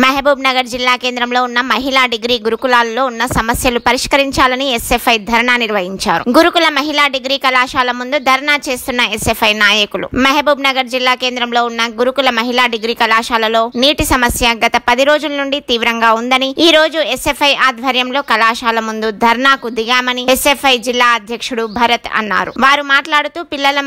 మహబూబ్ నగర్ జిల్లా కేంద్రంలో ఉన్న మహిళా డిగ్రీ గురుకులాల్లో ఉన్న సమస్యలు పరిష్కరించాలని ఎస్ఎఫ్ఐ ధర్నా నిర్వహించారు. గురుకుల మహిళా డిగ్రీ కళాశాల ముందు ధర్నా చేస్తున్న ఎస్ఎఫ్ఐ నాయకులు మహబూబ్ నగర్ జిల్లా కేంద్రంలో ఉన్న గురుకుల మహిళా డిగ్రీ కళాశాలలో నీటి సమస్య గత 10 రోజుల నుండి తీవ్రంగా ఉందని ఈ రోజు ఎస్ఎఫ్ఐ ఆధ్వర్యంలో కళాశాల ముందు ధర్నాకు దిగామని ఎస్ఎఫ్ఐ జిల్లా అధ్యక్షుడు భరత్ అన్నారు. వారు మాట్లాడుతూ పిల్లల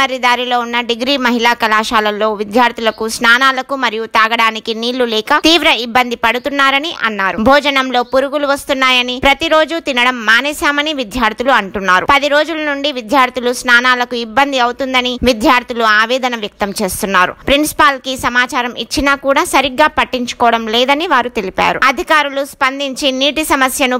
మర్రి దారిలో ఉన్న డిగ్రీ మహిళా కళాశాలల్లో విద్యార్థులకు స్నానాలకు మరియు తాగడానికి నీళ్లు లేక తీవ్ర ఇబ్బంది పడుతున్నారని అన్నారు. భోజనంలో పురుగులు వస్తున్నాయని ప్రతిరోజు తినడం మానేశామని విద్యార్థులు అంటున్నారు. 10 రోజుల నుండి విద్యార్థులు స్నానాలకు ఇబ్బంది అవుతుందని విద్యార్థులు ఆవేదన వ్యక్తం చేస్తున్నారు. ప్రిన్సిపాల్ కి సమాచారం ఇచ్చినా కూడా సరిగ్గా పట్టించుకోవడం లేదని వారు తెలిపారు. అధికారులు స్పందించి నీటి సమస్యను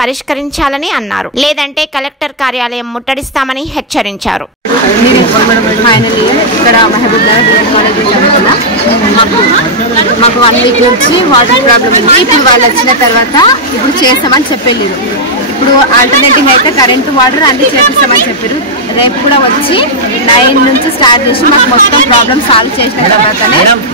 పరిష్కరించాలని అన్నారు. లేదంటే కలెక్టర్ కార్యాలయం ముట్టడిస్తామని హెచ్చరించారు. మాకు 1 వీక్ నుంచి వాటర్ ప్రాబ్లం ఉంది. ఇప్పుడు వాళ్ళు వచ్చిన తర్వాత ఇప్పుడు చేస్తామని చెప్పలేదు. ఇప్పుడు ఆల్టర్నేటివ్ అయితే కరెంటు వాటర్ అన్ని చేపిస్తామని చెప్పారు. రేపు కూడా వచ్చి 9 నుంచి స్టార్ట్ చేసి మాకు మొత్తం ప్రాబ్లం సాల్వ్ చేసిన తర్వాతనే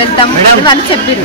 వెళ్తాం వాళ్ళు చెప్పారు.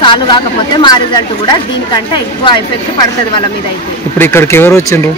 సాల్వ్ కాకపోతే మా రిజల్ట్ కూడా దీనికంటే ఎక్కువ ఎఫెక్ట్ పడుతుంది వాళ్ళ మీద. అయితే ఇప్పుడు ఇక్కడికి ఎవరు వచ్చిండ్రు?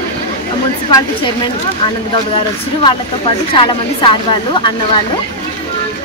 మున్సిపాలిటీ చైర్మన్ ఆనంద్ గౌడ్ గారు వచ్చారు. వాళ్ళతో పాటు చాలా మంది సార్ వాళ్ళు, అన్నవాళ్ళు,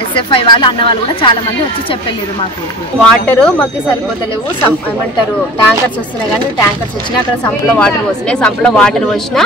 ఎస్ఎఫ్ఐ వాళ్ళు, అన్నవాళ్ళు కూడా చాలా మంది వచ్చి చెప్పలేరు. మాకు వాటర్ మాకు సరిపోతలేవు. ఏమంటారు ట్యాంకర్స్ వస్తున్నాయి, కానీ ట్యాంకర్స్ వచ్చినా అక్కడ సంపలో వాటర్ పోస్తున్నాయి. సంపలో వాటర్ పోసినా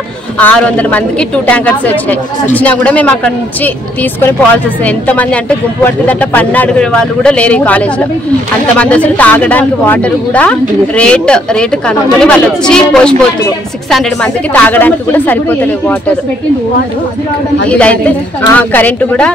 600 మందికి 2 ట్యాంకర్స్ వచ్చినా కూడా మేము అక్కడ నుంచి తీసుకొని పోవాల్సి వస్తుంది. ఎంతమంది అంటే గుంపు పట్టింది అట్లా 12 వాళ్ళు కూడా లేరు ఈ కాలేజ్లో. అంతమంది వచ్చి తాగడానికి వాటర్ కూడా రేటు కనుక్కొని వాళ్ళు వచ్చి పోసిపోతున్నారు. 600 మందికి తాగడానికి కూడా సరిపోతలేవు వాటర్. ఇదైతే కరెంటు కూడా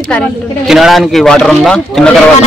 వాటర్ ఉందా? తిన్న తర్వాత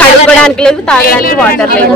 కడుక్కోవడానికి లేదు, తాగడానికి వాటర్ లేదు.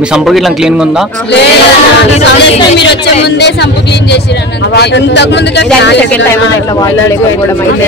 మీ సంపు గిట్లా క్లీన్ ఉందా?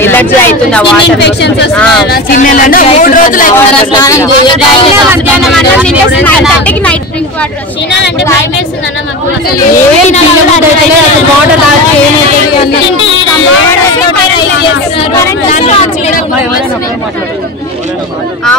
ఎలర్జీ అవుతుంది.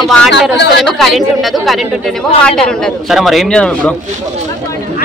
వాటర్ వస్తేనేమో కరెంట్ ఉండదు, కరెంట్ ఉంటేనేమో వాటర్ ఉండదు. సరే మరి ఏం చేద్దాం ఇప్పుడు?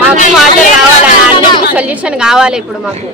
మాకు వాటర్ కావాలని అన్నిటికీ సొల్యూషన్ కావాలి. ఇప్పుడు మాకు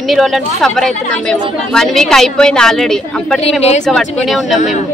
ఎన్ని రోజుల నుంచి సఫర్ అవుతున్నాం మేము. 1 వీక్ అయిపోయింది ఆల్రెడీ. అప్పటికి మేము పట్టుకునే ఉన్నాం. మేము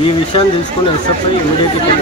ఈ విషయాన్ని తెలుసుకున్న ఎస్ఎఫ్ఐ ఇమీడియట్గా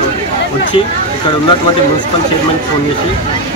వచ్చి ఇక్కడ ఉన్నటువంటి మున్సిపల్ చైర్మన్కి ఫోన్ చేసి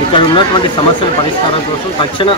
ఇక్కడ ఉన్నటువంటి సమస్యల పరిష్కారం కోసం తక్షణ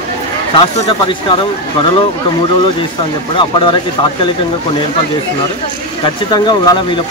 శాశ్వత పరిష్కారం త్వరలో ఒక 3 రోజుల్లో చేస్తామని చెప్పారు. అప్పటి వరకు తాత్కాలికంగా కొన్ని ఏర్పాటు చేస్తున్నారు. ఖచ్చితంగా ఒకవేళ వీళ్ళ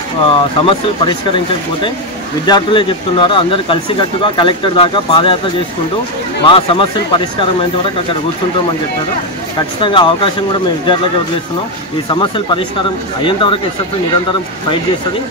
సమస్యలు పరిష్కరించకపోతే విద్యార్థులే చెప్తున్నారు, అందరూ కలిసికట్టుగా కలెక్టర్ దాకా పాదయాత్ర చేసుకుంటూ మా సమస్యలు పరిష్కారం అయ్యేంత వరకు అక్కడ కూర్చుంటామని చెప్పారు. ఖచ్చితంగా అవకాశం కూడా మేము విద్యార్థులకే వదిలేస్తున్నాం. ఈ సమస్యలు పరిష్కారం అయ్యేంత వరకు ఎస్ఎఫ్ఐ నిరంతరం ఫైట్ చేస్తుంది.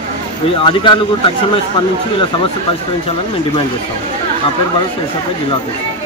అధికారులు కూడా తక్షణమే స్పందించి వీళ్ళ సమస్యలు పరిష్కరించాలని మేము డిమాండ్ చేస్తాం. నా పేరు భరత్, ఎస్ఎఫ్ఐ జిల్లా అధ్యక్షుడు.